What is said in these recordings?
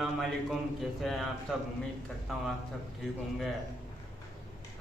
अस्सलाम वालेकुम। कैसे हैं आप सब? उम्मीद करता हूँ आप सब ठीक होंगे।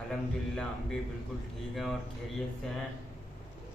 अल्हम्दुलिल्लाह हम भी बिल्कुल ठीक हैं और खैरियत से हैं।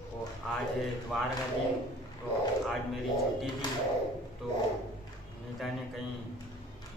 तो आज है इतवार का दिन, तो आज मेरी छुट्टी थी, तो नीता ने कहीं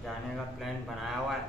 जाने का प्लान बनाया हुआ है।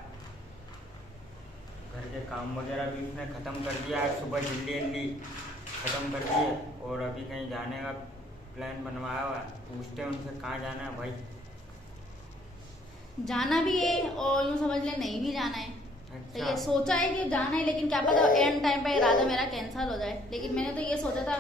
घर के काम वगैरह भी उसने ख़त्म कर दिया, आज सुबह जल्दी जल्दी ख़त्म कर दिए और अभी कहीं जाने का प्लान बनवाया हुआ है। पूछते हैं उनसे कहाँ जाना है भाई। जाना भी है और यूँ समझ ले नहीं भी जाना है। तो अच्छा। ये सोचा है कि जाना है, लेकिन क्या पता एंड टाइम पे इरादा मेरा कैंसिल हो जाए। लेकिन मैंने तो ये सोचा था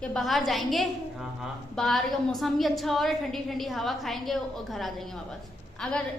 कि बाहर जाएंगे, हाँ हाँ। बाहर का मौसम भी अच्छा हो रहा है, ठंडी ठंडी हवा खाएंगे और घर आ जाएंगे वापस। अगर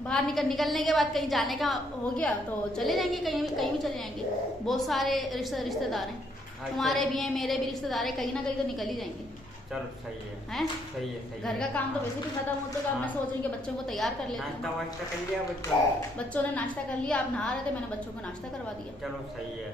बाहर निकलने के बाद कहीं जाने का हो गया तो चले जाएंगे, कहीं भी चले जाएंगे। बहुत सारे रिश्तेदार हैं, तुम्हारे भी हैं, मेरे भी रिश्तेदार हैं, कहीं ना कहीं तो निकल ही जाएंगे। चलो सही है। हैं? सही है सही घर है। का काम तो वैसे भी खत्म हो चुका। हाँ। मैं सोच रही हूँ कि बच्चों को तैयार कर लेते नाश्ता हैं। वाश्ता कर लिया बच्चों ने? बच्चों ने नाश्ता कर लिया, आप नहा रहे थे, मैंने बच्चों को नाश्ता करवा दिया। चलो सही है।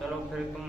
चलो फिर तुम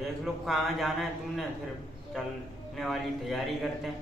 देख लो कहाँ जाना है तुमने, फिर चलने वाली तैयारी करते हैं।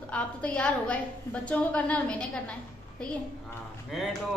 तो आप तो तैयार हो गए, बच्चों को करना है और मैंने करना है, सही है। हाँ मैं तो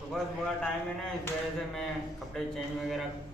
सुबह सुबह टाइम है ना, इस वजह से मैं कपड़े चेंज वगैरह।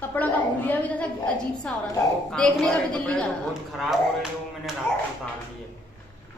कपड़ों का हुलिया भी था, अजीब सा हो रहा वो था, काम देखने का वाले भी दिल कपड़े नहीं कर तो रहा बहुत था। खराब हो रहे थे, वो मैंने रात को उतार दिए।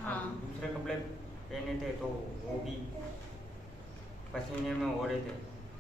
हाँ। दूसरे कपड़े पहने थे तो वो भी पसीने में हो रहे थे,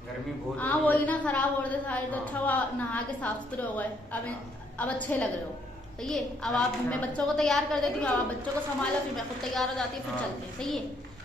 गर्मी बहुत हाँ हो रही वही है। ना, खराब हो रहे थे सारे। तो हाँ। अच्छा हुआ नहा के साफ सुथरे हो गए। अब अच्छे लग रहे हो, सही है। अब आप, अच्छा। मैं बच्चों को तैयार कर देती हूँ, अब आप बच्चों को संभालो, फिर मैं खुद तैयार हो जाती हूँ, फिर हाँ। चलते हैं, सही है।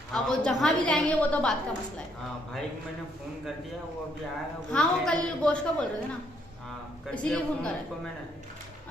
हाँ, अब वो जहाँ भी जाएंगे वो तो बात का मसला है। हाँ भाई को मैंने फोन कर दिया, वो अभी आएगा। हाँ वो कल गोश्त का बोल रहे थे ना, हाँ कर इसीलिए दिया फोन फोन करा है। उसको मैंने।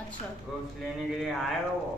अच्छा। गोश्त लेने के लिए आएगा वो,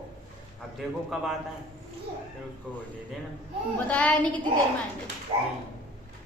अब देखो कब आता है, फिर उसको दे देना। बताया नहीं कितनी देर में आएंगे। नहीं।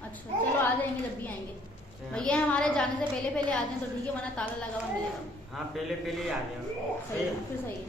अच्छा चलो आ जाएंगे जब भी आएंगे। अच्छा। भैया हमारे जाने से पहले पहले आ जाएं तो ठीक है, वरना ताला लगा हुआ मिलेगा। हाँ पहले पहले ही आ जाओ। सही है, फिर सही है।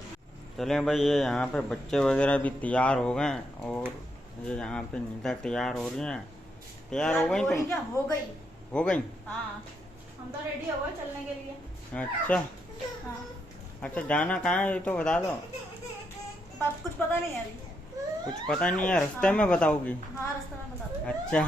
चलें भाई, ये यहाँ पे बच्चे वगैरह भी तैयार हो गए और ये यहाँ पे नीता तैयार हो रही हैं। तैयार हो गई तुम? क्या हो गई? हो गई? हाँ हम तो रेडी हो गए चलने के लिए। अच्छा। हाँ। अच्छा जाना कहाँ है ये तो बता दो। बाप कुछ पता नहीं है अभी। कुछ पता नहीं है, रास्ते में बताओगी? हाँ रास्ते में बता दूँ। अच्छा।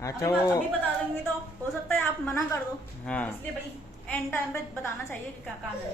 अच्छा अभी वो अभी बता दूंगी तो हो सकता है आप मना कर दो। हाँ। इसलिए भाई एंड टाइम पे बताना चाहिए कि क्या काम है।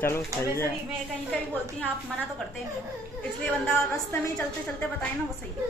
चलो और सही वैसे है। भी मैं कहीं कहीं बोलती हूँ, आप मना तो करते नहीं हो, इसलिए बंदा रास्ते में ही चलते चलते बताए ना, वो सही है।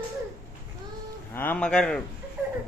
हाँ मगर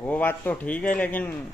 वो बात तो ठीक है, लेकिन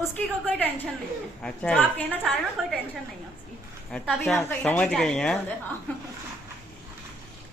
उसकी कोई टेंशन नहीं है। अच्छा जो है। आप कहना चाह रहे हो ना, कोई टेंशन नहीं है उसकी। तभी अच्छा हम कहीं ना समझ कहीं गई जाने हैं। की बोले, हाँ।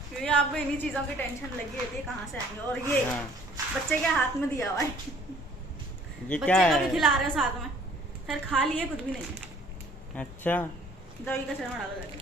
क्योंकि आपको इन्हीं चीजों की टेंशन लगी रहती है, कहाँ से आएंगे। और ये हाँ। बच्चे के हाथ में दिया हुआ है, ये बच्चे क्या का भी है? खिला रहे हो साथ में। खैर खा लिए, कुछ भी नहीं है। अच्छा दवाई का शर्मा डालो जाके।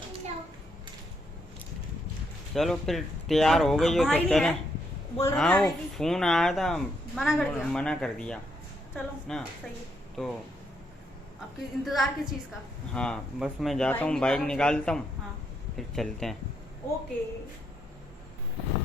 चलो फिर तैयार हो गई हो भाई तो नहीं चलें। है, बोल रहे हाँ थे वो आने की, फोन आया था, मना कर दिया। मना कर दिया चलो ना, सही है। तो आपकी इंतजार किस चीज का? हाँ बस मैं जाता हूँ, बाइक बाइक निकालो। निकालता हूँ, हाँ फिर चलते हैं। ओके।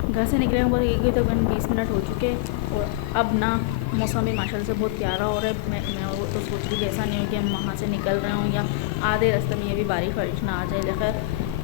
घर से निकले हुए 1-20 मिनट हो चुके और अब ना मौसम भी माशाल्लाह से बहुत प्यारा हो रहा है। मैं वो तो सोच रही कि ऐसा नहीं हो कि हम वहाँ से निकल रहे हों या आधे रास्ते में ये भी बारिश वारिश ना आ जाए। खैर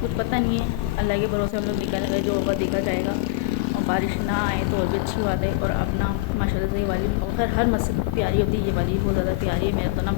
कुछ पता नहीं है, अल्लाह के भरोसे हम लोग निकल गए, जो होगा देखा जाएगा। और बारिश ना आए तो और भी अच्छी बात है। और अब ना माशाल्लाह से ये वाली, खैर हर मस्जिद प्यारी होती है, ये वाली बहुत ज़्यादा प्यारी है। मेरा तो ना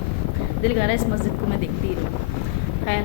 दिल कर रहा है इस मस्जिद को मैं देखती ही रहूँ। खैर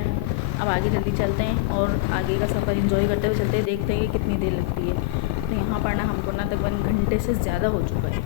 अब आगे जल्दी चलते हैं और आगे का सफ़र एंजॉय करते हुए चलते हैं, देखते हैं कि कितनी देर लगती है। तो यहाँ पर ना हमको ना तकरीबन घंटे से ज़्यादा हो चुका है।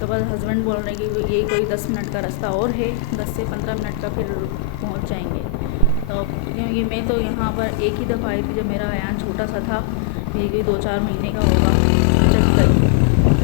तो बस हस्बैंड बोल रहे हैं कि ये कोई 10 मिनट का रास्ता और है, 10 से 15 मिनट का, फिर पहुँच जाएंगे। तो क्योंकि मैं तो यहाँ पर एक ही दफ़ा आई थी जब मेरा बयान छोटा सा था, ये कोई 2-4 महीने का होगा जब गई।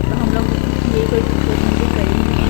तो हम लोग ये कोई घंटे करीब नहीं है।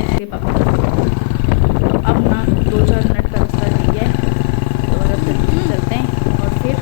इसके पापा तो अब ना 2-4 मिनट का रास्ता रह गया है, तो बस अब जल्दी चलते हैं और फिर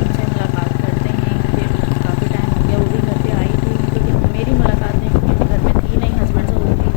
उनसे मुलाकात करते हैं। फिर काफ़ी टाइम हो गया, वो भी घर पे आई थी, क्योंकि मेरी मुलाकात नहीं, क्योंकि घर में थी नहीं, हस्बैंड से हुई थी,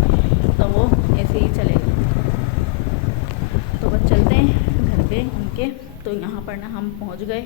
तो वो ऐसे ही चले गए। तो बस चलते हैं घर पे उनके। तो यहाँ पर ना हम पहुँच गए।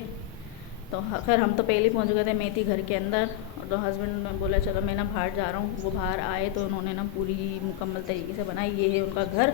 तो खैर हम तो पहले पहुँच गए थे, मैं थी घर के अंदर। तो हस्बैंड ने बोला चलो मैं ना बाहर जा रहा हूँ। वो बाहर आए तो उन्होंने ना पूरी मुकम्मल तरीके से बनाई। ये है उनका घर,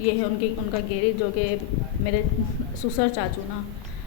ये है उनका गैरेज, जो कि मेरे ससुर चाचू ना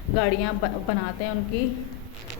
गाड़ियाँ बनाते हैं, उनकी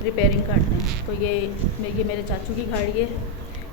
रिपेयरिंग करते हैं। तो ये मेरे चाचू की गाड़ी है।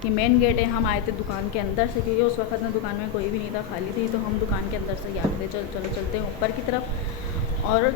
ये मेन गेट है। हम आए थे दुकान के अंदर से, क्योंकि उस वक्त में दुकान में कोई भी नहीं था, खाली थी। तो हम दुकान के अंदर से आते थे। चलो चलते हैं ऊपर की तरफ और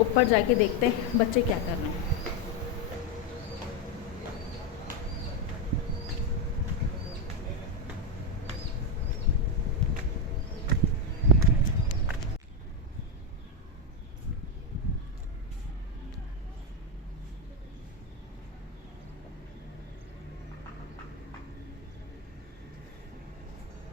ऊपर जाके देखते हैं बच्चे क्या कर रहे हैं।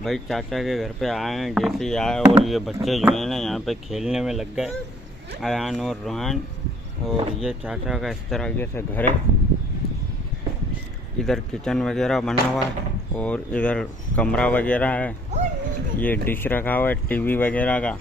भाई चाचा के घर पे आए हैं, जैसे ही आए और ये बच्चे जो है ना यहाँ पे खेलने में लग गए, अयान और रोहान। और ये चाचा का इस तरह से घर है। इधर किचन वगैरह बना हुआ है और इधर कमरा वगैरह है। ये डिश रखा हुआ है टीवी वगैरह का।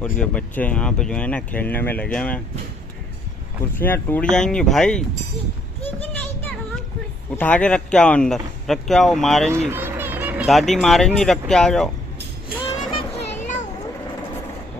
और ये बच्चे यहाँ पे जो है ना खेलने में लगे हुए हैं। कुर्सियाँ टूट जाएंगी भाई, उठा के रख के आओ, अंदर रख के आओ, मारेंगी दादी, मारेंगी, रख के आ जाओ।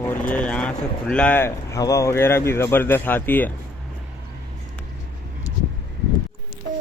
और ये यहाँ से खुला है, हवा वगैरह भी ज़बरदस्त आती है।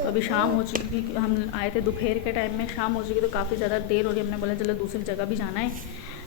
अभी शाम हो चुकी, हम आए थे दोपहर के टाइम में, शाम हो चुकी तो काफ़ी ज़्यादा देर हो रही। हमने बोला चलो दूसरी जगह भी जाना है,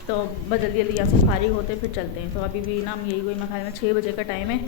तो बस जल्दी जल्दी यहाँ से फारिग होते फिर चलते हैं। तो अभी भी ना यही कोई मैं ख्याल में 6 बजे का टाइम है।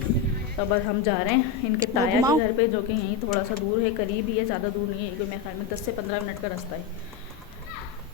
तो बस हम जा रहे हैं इनके ताया के घर पे, जो कि यहीं थोड़ा सा दूर है, करीब ही है, ज़्यादा दूर नहीं है, कोई मेरे ख्याल में 10 से 15 मिनट का रास्ता है।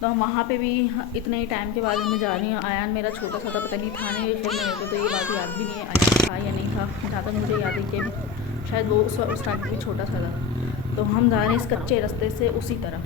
तो हम वहाँ पे भी इतने ही टाइम के बाद मैं जा रही हूँ। आयान मेरा छोटा सा था, पता नहीं था नहीं, फिर मेरे को तो ये बात याद भी नहीं है आयान था या नहीं था। जहाँ तक मुझे याद है कि शायद वो उस टाइम भी छोटा सा था। तो हम जा रहे हैं इस कच्चे रास्ते से उसी तरफ,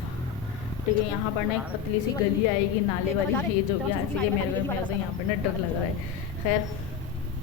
ठीक है। यहाँ पर ना एक पतली सी गली आएगी नाले वाली, ये जो कि इसलिए मेरे से यहाँ पर ना डर लग रहा है। खैर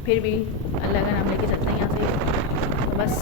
फिर भी अल्लाह का नाम लेके चलते हैं यहाँ से। तो बस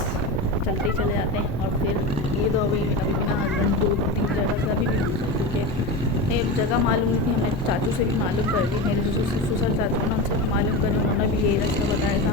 चलते ही चले जाते हैं। और फिर ये तो अभी मेरा हस्बैंड 2-3 जगह से अभी भी पूछ चुके हैं। एक जगह मालूम थी, हमें चाचू से भी मालूम कर दी, मेरे जो ससुर चाचू हैं उनसे मालूम करें, उन्होंने भी यही रास्ता बताया था।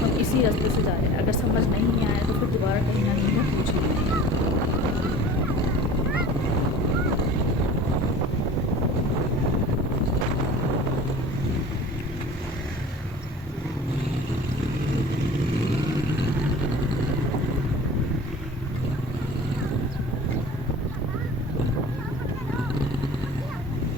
हम इसी रास्ते से जा रहे हैं। अगर समझ नहीं आया तो फिर दोबारा कहीं ना कहीं पूछ लेंगे।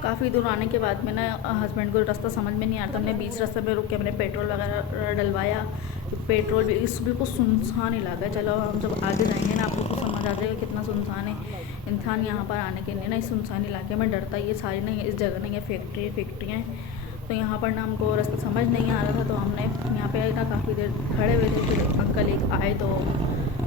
काफ़ी दूर आने के बाद में ना हस्बैंड को रास्ता समझ में नहीं आ रहा था। हमने बीच रास्ते में रुक के हमने पेट्रोल वगैरह डलवाया। पेट्रोल भी इस बिल्कुल सुनसान इलाका है। चलो हम जब आगे जाएंगे ना आपको समझ आ जाएगा कितना सुनसान है। इंसान यहाँ पर आने के लिए ना इस सुनसान इलाके में डरता है। ये सारी नहीं, इस जगह नहीं है, फैक्ट्रियाँ हैं। तो यहाँ पर ना हमको रास्ता समझ नहीं आ रहा था, तो हमने यहाँ पे ना काफ़ी देर खड़े हुए थे। फिर अंकल एक आए तो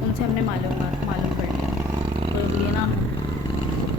उनसे हमने मालूम कर लिया। तो ये ना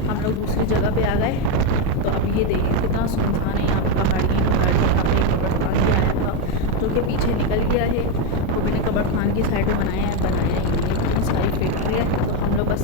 हम लोग दूसरी जगह पे आ गए। तो अब ये देखिए कितना सुनसान है यहाँ पर, पहाड़ियाँ। यहाँ पे कब्रिस्तान भी आया था जो कि पीछे निकल गया है, वो भी ने कब्रिस्तान की साइड में बनाया है। इतनी सारी फैक्ट्री है। तो हम लोग बस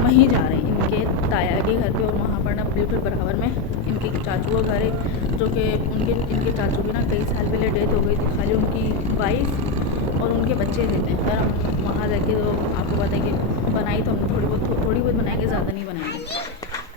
वहीं जा रहे हैं इनके ताया के घर पे। और वहाँ पर ना बिल्कुल बराबर में इनके चाचू का घर है, जो कि इनके चाचू की ना कई साल पहले डेथ हो गई थी। खाली उनकी वाइफ और उनके बच्चे रहते हैं। पर हम वहाँ जाके तो आपको पता है कि बनाई तो हम थोड़ी बहुत बनाएंगे, ज़्यादा नहीं बनाएंगे।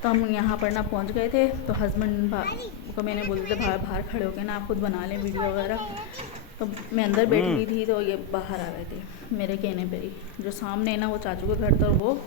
तो हम यहाँ पर ना पहुँच गए थे। तो हस्बैंड को मैंने बोल दिया था बाहर खड़े होकर ना आप खुद बना लें वीडियो वगैरह। तो मैं अंदर बैठी हुई थी, तो ये बाहर आ गए थे मेरे कहने पर ही। जो सामने है ना वो चाचू का घर था, वो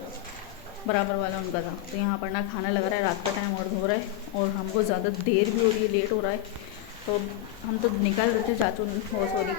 बराबर वाला उनका था। तो यहाँ पर ना खाना लग रहा है, रात का टाइम और हो रहा है और हमको ज़्यादा देर भी हो रही है, लेट हो रहा है। तो हम तो निकल रहे थे, चाचू सॉरी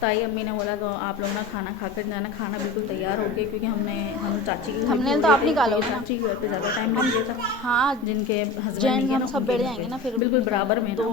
ताई अम्मी ने बोला तो आप लोग ना खाना खा कर जाना। खाना बिल्कुल तैयार हो गया, क्योंकि हम चाची के हमने तो आप निकालो ना, चाची के घर पे ज़्यादा टाइम लग गया था। हाँ जिनके हस्बैंड हम सब बैठ जाएंगे ना, फिर बिल्कुल बराबर में दो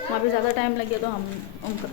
वहाँ पे ज़्यादा टाइम लग गया। तो हम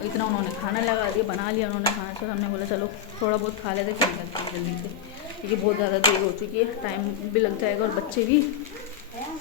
इतना उन्होंने खाना लगा दिया, बना लिया उन्होंने खाना। तो हमने बोला चलो थोड़ा बहुत खा लेते, फिर निकलते हैं जल्दी से, क्योंकि बहुत ज़्यादा देर हो चुकी है, टाइम भी लग जाएगा और बच्चे भी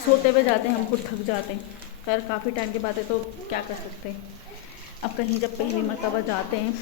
सोते हुए जाते हैं, हम खुद थक जाते हैं। खैर काफ़ी टाइम के बाद है तो क्या कर सकते हैं। अब कहीं जब पहली मरतबा जाते हैं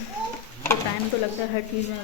तो टाइम तो लगता है हर चीज़ में।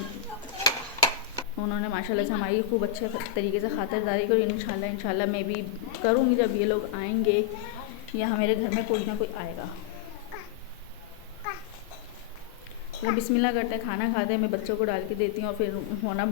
उन्होंने माशाल्लाह से हमारी खूब अच्छे तरीके से खातिरदारी करी। इंशाल्लाह मैं भी करूँगी जब ये लोग आएंगे या मेरे घर में कोई ना कोई आएगा। मतलब बिस्मिल्लाह करते हैं, खाना खाते हैं, मैं बच्चों को डाल के देती हूँ और फिर होना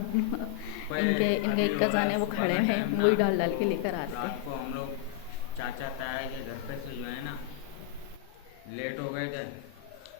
इनके एक कज़न है वो खड़े हैं, वही डाल के लेकर आते हैं। रात को हम लोग चाचा ताया के घर पे से जो है ना लेट हो गए थे,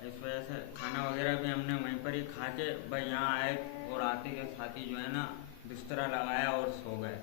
इस वजह से खाना वगैरह भी हमने वहीं पर ही खा के भाई यहाँ आए और आते के साथ ही जो है ना बिस्तरा लगाया और सो गए।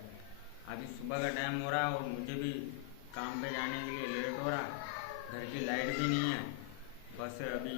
अभी सुबह का टाइम हो रहा है और मुझे भी काम पे जाने के लिए लेट हो रहा, घर की लाइट भी नहीं है, बस अभी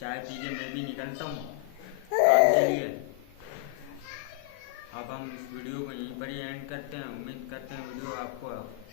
चाय पी के मैं भी निकलता हूँ काम के लिए। अब हम इस वीडियो को यहीं पर ही एंड करते हैं। उम्मीद करते हैं वीडियो आपको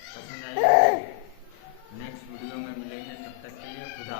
पसंद आई होगी। नेक्स्ट वीडियो में मिलेंगे, तब तक के लिए खुदा।